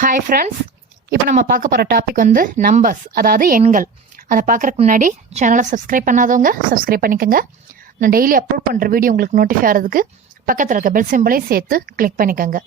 Hi friends, இப்போ நம்ம பார்க்க போகிற டாபிக் வந்து நம்பர்ஸ், அதாவது எண்கள். அதை பார்க்குறதுக்கு முன்னாடி சேனலை சப்ஸ்கிரைப் பண்ணாதவங்க சப்ஸ்கிரைப் பண்ணிக்கோங்க. நான் டெய்லி அப்லோட் பண்ணுற வீடியோ உங்களுக்கு நோட்டிஃபை ஆகிறதுக்கு பக்கத்தில் இருக்க பெல் சிம்பிளையும் சேர்த்து கிளிக் பண்ணிக்கோங்க.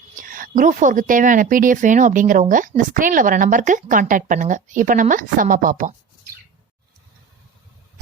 குரூப் 4க்கு தேவையான பிடிஎஃப் வேணும் அப்படிங்கிறவங்க இந்த ஸ்க்ரீனில் வர நம்பருக்கு கான்டாக்ட் பண்ணுங்கள். இப்போ நம்ம செம்ம பார்ப்போம்.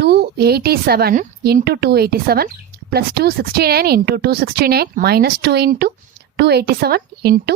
287 into 287 plus 269 into 269 minus 2 into 287 into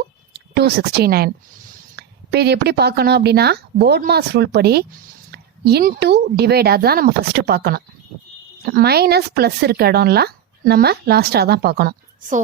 269. இப்போ இது எப்படி பார்க்கணும் அப்படின்னா, போர்ட்மாஸ் ரூல் படி இன்டூ டிவைட் அதுதான் நம்ம ஃபஸ்ட்டு பார்க்கணும். மைனஸ் ப்ளஸ் இருக்க இடம்லாம் நம்ம லாஸ்ட்டாக தான் பார்க்கணும். ஸோ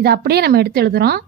இது அப்படியே நம்ம எடுத்து எழுதுகிறோம்.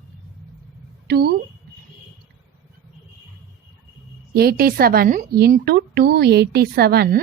287 into 287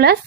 plus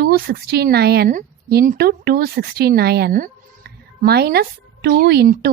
269 into 269 minus 2 into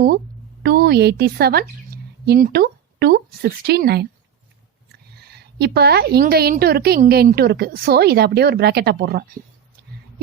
287 into 269. இப்போ இங்கே இன்ட்டு இருக்குது, இங்கே இன்ட்டு இருக்குது. ஸோ இதை அப்படியே ஒரு ப்ராக்கெட்டாக போடுறோம்.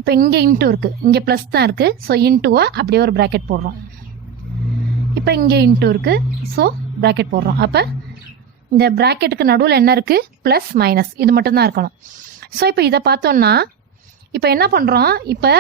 இப்போ இங்கே இன்ட்டு இருக்குது, இங்கே ப்ளஸ் தான் இருக்குது. ஸோ இன்ட்டுவை அப்படியே ஒரு ப்ராக்கெட் போடுறோம். இப்போ இங்கே இன்ட்டு இருக்குது, ஸோ ப்ராக்கெட் போடுறோம். அப்போ இந்த ப்ராக்கெட்டுக்கு நடுவில் என்ன இருக்குது? ப்ளஸ் மைனஸ், இது மட்டும்தான் இருக்கணும். ஸோ இப்போ இதை பார்த்தோன்னா இப்போ என்ன பண்ணுறோம், இப்போ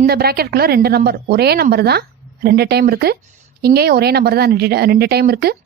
இந்த ப்ராக்கெட்டுக்குள்ளே ரெண்டு நம்பர், ஒரே நம்பர் தான் ரெண்டு டைம் இருக்குது. இங்கேயும் ஒரே நம்பர் தான் ரெண்டு டைம் இருக்குது.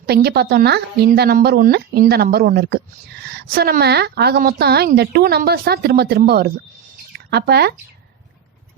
இப்போ இங்கே பார்த்தோன்னா இந்த நம்பர் ஒன்று, இந்த நம்பர் ஒன்று இருக்குது. ஸோ நம்ம ஆக மொத்தம் இந்த 2 நம்பர்ஸ் தான் திரும்ப திரும்ப வருது. அப்போ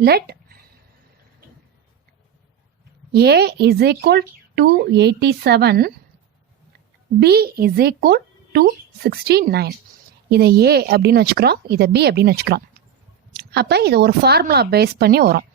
let A is equal to 87, B is equal to 69. இதை A அப்படின்னு வச்சுக்கிறோம், இதை B அப்படின்னு வச்சுக்கிறோம். அப்போ இது ஒரு ஃபார்முலா பேஸ் பண்ணி வரும்.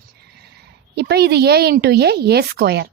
இப்போ இது A into A square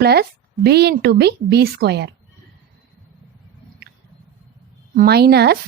plus B into B square minus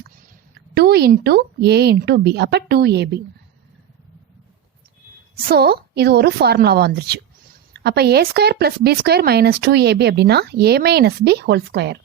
2 into A into B, அப்போ 2AB. ஸோ இது ஒரு ஃபார்முலாவாக வந்துருச்சு. அப்போ A square plus B square minus 2AB அப்படின்னா A minus B whole square.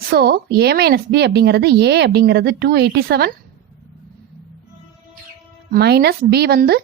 So A minus B அப்படிங்கிறது A அப்படிங்கிறது 287 minus B வந்து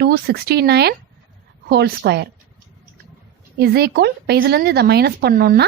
269 whole square is equal. இப்போ இதுலேருந்து இதை மைனஸ் பண்ணோன்னா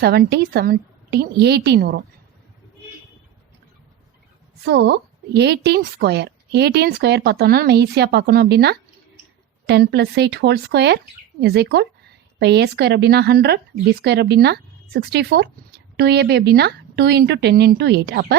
18 வரும். ஸோ 18 ஸ்கொயர் பார்த்தோன்னா நம்ம ஈஸியாக பார்க்கணும் அப்படின்னா 10 + 8 ஹோல் ஸ்கொயர் இஸ் ஈக்குவல். இப்போ A ஸ்கொயர் அப்படின்னா 100, B ஸ்கொயர் அப்படின்னா 64, 2AB அப்படின்னா 2 into 10 into 8, அப்போ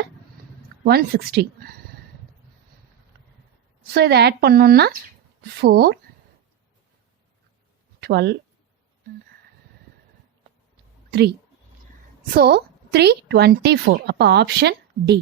160. ஸோ இதை ஆட் பண்ணோன்னா 4, 12, 3. ஸோ 324. அப்போ option D.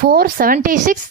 (476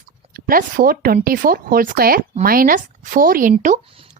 plus 424 whole square minus 4 into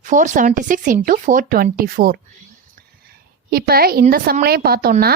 476 into 424). இப்போ இந்த சம்லையும் பார்த்தோன்னா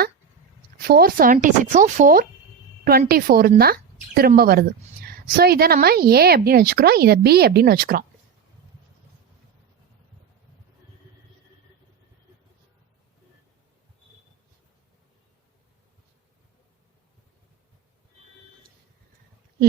476ம் 424 தான் திரும்ப வருது. ஸோ இதை நம்ம A அப்படின்னு வச்சுக்கிறோம், இதை B அப்படின்னு வச்சுக்கிறோம்.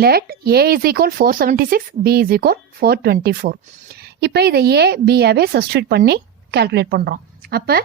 Let A is equal 476, B is equal 424. இப்போ இதை A, B-ஆவே சப்ஸ்டியூட் பண்ணி கால்குலேட் பண்ணுறோம். அப்போ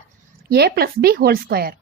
A plus B whole square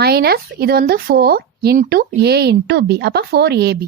minus இது வந்து 4 இன்ட்டு A இன்ட்டு B, அப்போ 4AB.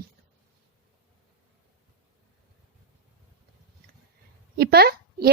இப்போ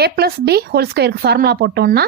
A plus B ஹோல் ஸ்கொயருக்கு ஃபார்முலா போட்டோம்னா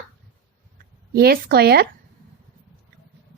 A square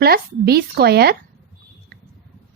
plus B square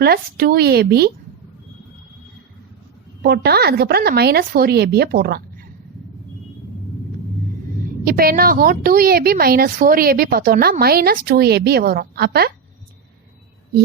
plus 2AB போட்டோம். அதுக்கப்புறம் இந்த மைனஸ் 4ABயை போடுறோம். இப்போ என்ன ஆகும், 2AB மைனஸ் 4AB பார்த்தோம்னா மைனஸ் 2AB வரும். அப்போ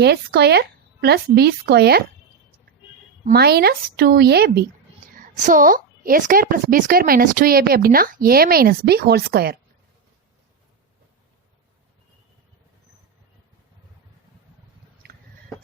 A square plus B square minus 2AB. So A square plus B square minus 2AB அப்படின்னா A minus B whole square.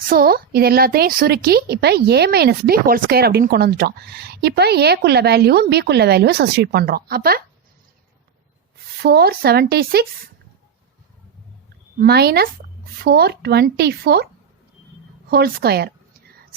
So இது எல்லாத்தையும் சுருக்கி இப்போ a minus B whole square அப்படின்னு கொண்டு வந்துட்டோம். இப்போ ஏக்குள்ள வேல்யூவும் பிக்குள்ள வேல்யூவும் சப்ஸ்டியூட் பண்ணுறோம். அப்போ 476 மைனஸ் 424 ஹோல் ஸ்கொயர்.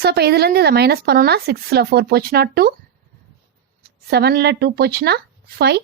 ஸோ இப்போ இதுலேருந்து இதை மைனஸ் பண்ணோன்னா 6ல் 4 போச்சுன்னா 2, 7ல் 2 போச்சுன்னா 5,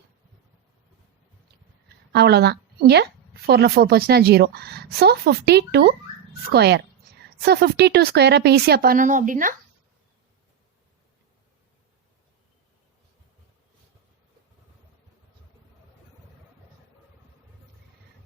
அவ்வளோதான். இங்கே 4ல் 4 போச்சுன்னா 0. So 52 square. ஸோ 52 ஸ்கொயரை இப்போ ஈஸியாக பண்ணணும் அப்படின்னா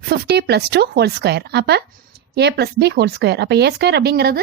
50 + 2 ஹோல் ஸ்கொயர். அப்போ a + b ஹோல் ஸ்கொயர். அப்போ a ஸ்கொயர் அப்படிங்கிறது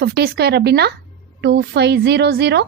50 ஸ்கொயர் அப்படின்னா 2500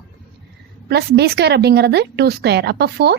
ப்ளஸ் b ஸ்கொயர் அப்படிங்கிறது 2 ஸ்கொயர். அப்போ 4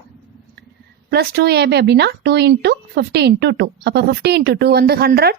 ப்ளஸ் 2ab அப்படின்னா 2 × 50 × 2. அப்போ 50 × 2 வந்து 100,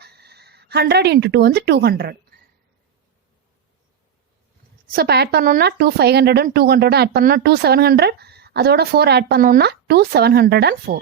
100 × 2 வந்து 200. ஸோ இப்போ ஆட் பண்ணோம்னா 2 500 200 ஆட் பண்ணோம்னா 2 700, அதோட 4 ஆட் பண்ணோம்னா 2 704.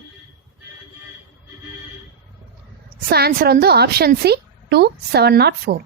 ஸோ ஆன்சர் வந்து option C 2 704.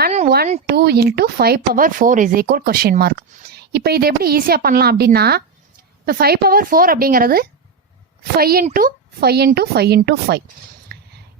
One 2 × 5^4 is equal question mark. இப்போ இது எப்படி ஈஸியாக பண்ணலாம் அப்படின்னா, இப்போ 5^4 அப்படிங்கிறது 5 × 5 × 5 × 5.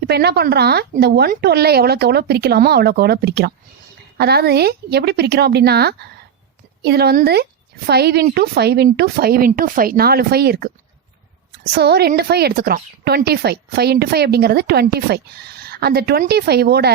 இப்போ என்ன பண்ணுறான், இந்த 112 எவ்வளோக்கு எவ்வளோ பிரிக்கலாமோ அவ்வளோக்கு எவ்வளோ பிரிக்கிறோம். அதாவது எப்படி பிரிக்கிறோம் அப்படின்னா, இதில் வந்து 5 × 5 × 5 × 5 4 5 இருக்குது. ஸோ 2 5 எடுத்துக்கிறோம். 25 5 × 5 அப்படிங்கிறது 25. அந்த 25ஓட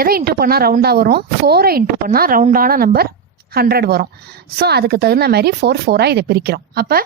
எதை இன்ட்டு பண்ணால் ரவுண்டாக வரும், 4ஐ இன்ட்டு பண்ணால் ரவுண்டான நம்பர் 100 வரும். ஸோ அதுக்கு தகுந்த மாதிரி 4 4ஆக இதை பிரிக்கிறோம். அப்போ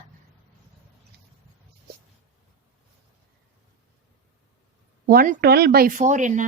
112/4 என்ன,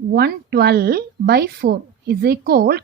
112/4 இஸ் ஈக்குவல்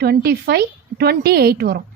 28 வரும்.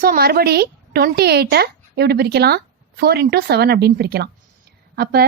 ஸோ மறுபடி 28ஐ எப்படி பிரிக்கலாம், 4 × 7 அப்படின்னு பிரிக்கலாம். அப்போ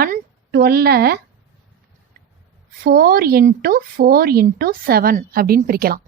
112 4 × 4 × 7 அப்படின்னு பிரிக்கலாம்.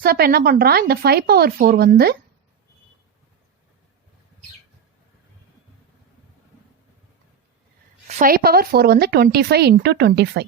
ஸோ அப்போ என்ன பண்ணுறான், இந்த 5^4 வந்து 5^4 வந்து 25 × 25.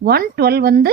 112 வந்து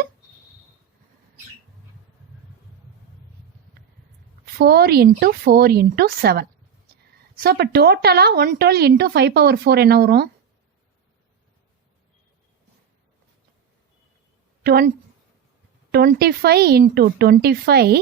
4 × 4 × 7. ஸோ அப்போ டோட்டலாக 112 × 5^4 என்ன வரும், 25 × 25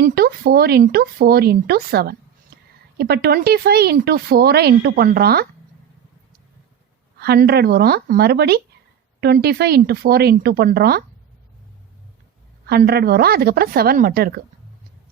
× 4 × 4 × 7. இப்போ 25 × 4ஐ இன்ட்டு பண்ணுறான், 100 வரும். மறுபடி 25 × 4 இன்ட்டு பண்ணுறோம், 100 வரும். அதுக்கப்புறம் 7 மட்டும் இருக்குது.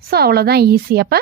ஸோ அவ்வளோதான் ஈஸி. அப்போ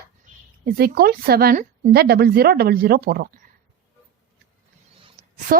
இஸ் ஈக்குவல் 7, இந்த 0000 போடுறோம். ஸோ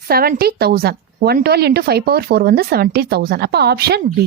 70,000. 112 × 5^4 வந்து 70,000. அப்போ option B.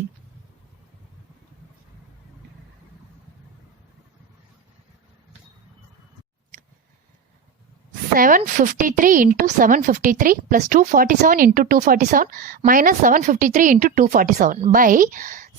(753 × 753 + 247 × 247 minus 753 × 247 by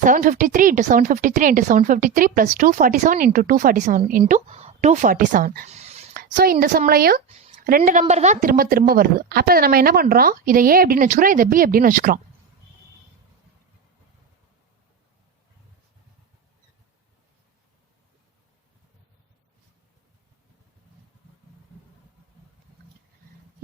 753 × 753 × 753 + 247 × 247 × 247. So இந்த சம்லையும் 2 நம்பர் தான் திரும்ப திரும்ப வருது. அப்போ இதை நம்ம என்ன பண்ணுறோம், இதை ஏ அப்படின்னு வச்சுக்கிறோம், இதை பி அப்படின்னு வச்சுக்கிறோம்.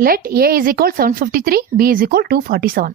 let a is equal 753, b is equal 247.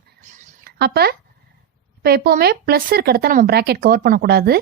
அப்போ இப்போ எப்போவுமே ப்ளஸ் இருக்க இடத்த நம்ம ப்ராக்கெட் கவர் பண்ணக்கூடாது,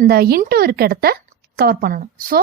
இந்த இன்டூ இருக்க இடத்த கவர் பண்ணணும். ஸோ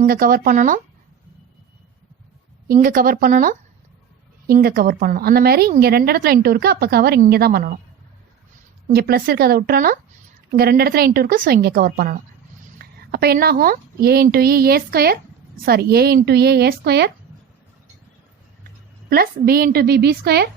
இங்கே கவர் பண்ணணும், இங்கே கவர் பண்ணணும், இங்கே கவர் பண்ணணும். அந்த மாதிரி இங்கே 2 இடத்துல இன்டூ இருக்குது, அப்போ கவர் இங்கே தான் பண்ணணும். இங்கே ப்ளஸ் இருக்குது, அதை விட்டுறணும். இங்கே 2 இடத்துல இன்டூ இருக்குது, ஸோ இங்கே கவர் பண்ணணும். அப்போ என்னாகும், a × e a square, sorry a × a square plus b × b square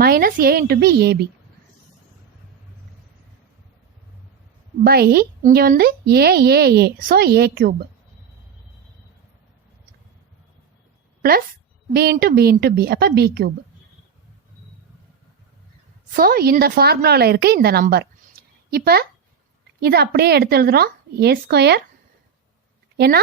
minus a × b ab by இங்கே வந்து a, so a cube plus b × b, அப்போ b கியூப். ஸோ இந்த ஃபார்முலாவில் இருக்குது இந்த நம்பர். இப்போ இதை அப்படியே எடுத்து எழுதுகிறோம் ஏ ஸ்கொயர். ஏன்னா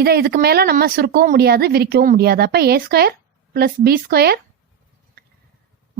இதை இதுக்கு மேலே நம்ம சுருக்கவும் முடியாது விரிக்கவும் முடியாது. அப்போ A square plus B square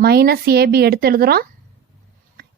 minus AB எடுத்து எழுதுகிறோம்.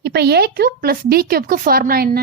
இப்போ ஏ கியூப் ப்ளஸ் பி கியூப்க்கு ஃபார்முலா என்ன?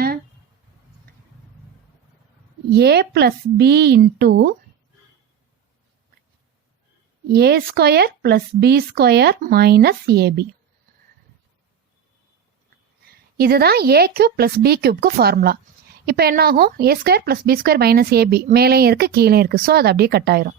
A plus B into A square plus B square minus AB. இதுதான் ஏ கியூப் ப்ளஸ் பி கியூப்க்கு ஃபார்முலா. இப்போ என்ன ஆகும்? A square plus B square minus AB மேலேயும் இருக்குது கீழே இருக்குது. ஸோ அது அப்படியே கட் ஆயிரும்.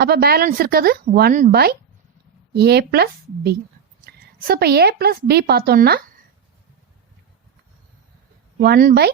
அப்போ பேலன்ஸ் இருக்கிறது 1 by A plus B. So இப்போ ஏ ப்ளஸ் பி பார்த்தோம்னா 1 பை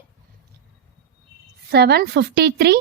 753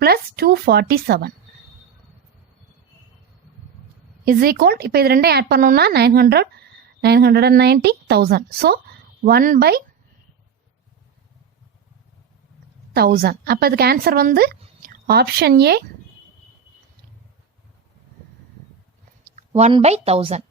ப்ளஸ் 247 இஸ் ஈக்குவல். இப்போ இது ரெண்டையும் ஆட் பண்ணோம்னா 900 990 1000. So 1 by 1000. அப்போ இதுக்கு ஆன்சர் வந்து option A 1 by 1000.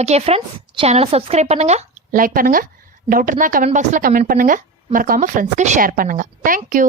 Okay friends, சேனலை சப்ஸ்கிரைப் பண்ணுங்கள், லைக் பண்ணுங்கள். டவுட் இருந்தால் கமெண்ட் பாக்ஸில் கமெண்ட் பண்ணுங்கள். மறக்காமல் ஃப்ரெண்ட்ஸ்க்கு ஷேர் பண்ணுங்கள். தேங்க்யூ.